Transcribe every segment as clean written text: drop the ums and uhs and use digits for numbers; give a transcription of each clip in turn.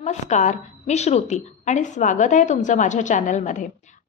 नमस्कार, मी श्रुती आणि स्वागत आहे तुमचं माझ्या चॅनलमध्ये.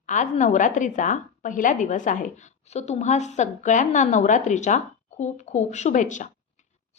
आज नवरात्रीचा पहिला दिवस आहे. सो तुम्हा सगळ्यांना नवरात्रीच्या खूप खूप शुभेच्छा.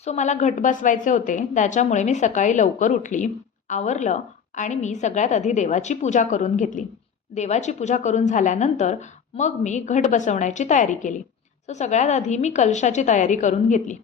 मला घट बसवायचे होते, त्याच्यामुळे मी सकाळी लवकर उठली, आवरलं आणि मी सगळ्यात आधी देवाची पूजा करून घेतली. देवाची पूजा करून झाल्यानंतर मग मी घट बसवण्याची तयारी केली. सगळ्यात आधी मी कलशाची तयारी करून घेतली.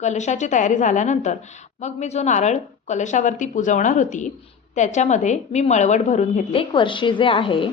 कलशाची तयारी झाल्यानंतर मग मी जो नारळ कलशावरती पुजवणार होती त्याच्यामध्ये मी मळवट भरून घेतली. एक वर्षी जे आहे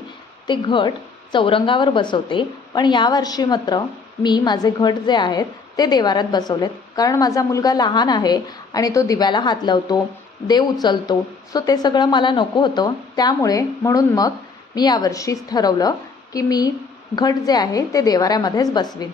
ते घट चौरंगावर बसवते, पण यावर्षी मात्र मी माझे घट जे आहेत ते देवारात बसवलेत. कारण माझा मुलगा लहान आहे आणि तो दिव्याला हात लावतो, देव उचलतो. ते सगळं मला नको होतं, त्यामुळे म्हणून मग मी यावर्षीच ठरवलं की मी घट जे आहे ते देवाऱ्यामध्येच बसवीन.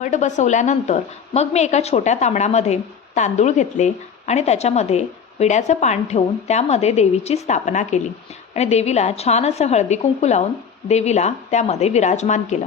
घट बसवल्यानंतर मग मी एका छोट्या तांबण्यामध्ये तांदूळ घेतले आणि त्याच्यामध्ये विड्याचं पान ठेवून त्यामध्ये देवीची स्थापना केली आणि देवीला छान असं हळदी कुंकू लावून देवीला त्यामध्ये विराजमान केलं.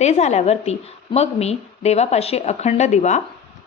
ते झाल्यावरती मग मी देवापाशी अखंड दिवा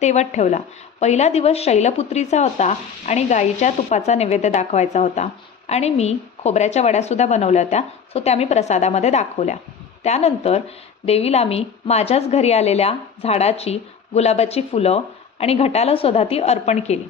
तेवत ठेवला. पहिला दिवस शैलपुत्रीचा होता आणि गाईच्या तुपाचा नैवेद्य दाखवायचा होता आणि मी खोबऱ्याच्या वड्यासुद्धा बनवल्या होत्या. त्या मी प्रसादामध्ये दाखवल्या. त्यानंतर देवीला मी माझ्याच घरी आलेल्या झाडाची गुलाबाची फुलं आणि घटाला सुद्धा ती अर्पण केली.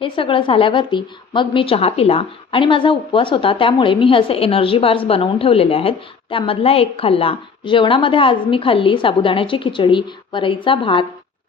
हे सगळं झाल्यावरती मग मी चहा पिला आणि माझा उपवास होता, त्यामुळे मी हे असे एनर्जी बार्स बनवून ठेवलेले आहेत. त्यामधला एक खाल्ला. जेवणामध्ये आज मी खाल्ली साबुदाण्याची खिचडी, वरईचा भात,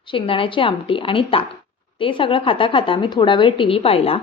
शेंगदाण्याची आमटी आणि ताक. ते सगळं खाता खाता मी थोडा वेळ टी व्ही पाहिला,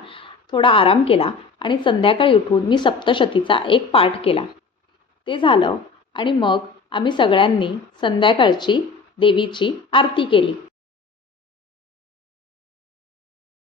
थोडा आराम केला आणि संध्याकाळी उठून मी सप्तशतीचा एक पाठ केला. ते झालं आणि मग आम्ही सगळ्यांनी संध्याकाळची देवीची आरती केली.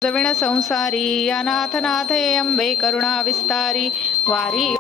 जविण संसारी अनाथनाथे अंबे करुणा विस्तारी वारी